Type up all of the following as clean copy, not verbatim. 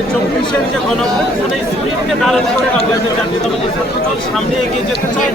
যে 24-এর যে গণঅভ্যুত্থানের স্পিরিটকে ধারণ করে বাংলাদেশ জাতীয়তাবাদী ছাত্রদল সামনে এগিয়ে যেতে চায়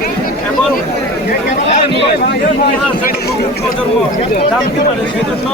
এবং ইতিহাস যাতে নতুন প্রজন্ম জানতে পারে সেই জন্য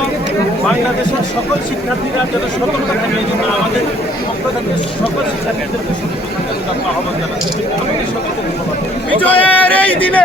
বাংলাদেশের সকল শিক্ষার্থীরা যেন সতর্ক থাকে এই জন্য আমাদের পক্ষ থেকে সকল শিক্ষার্থীদেরকে সতর্ক থাকার জন্য আহ্বান জানাচ্ছি। আমাদের সকলকে ধন্যবাদ। বিজয়ের এই দিনে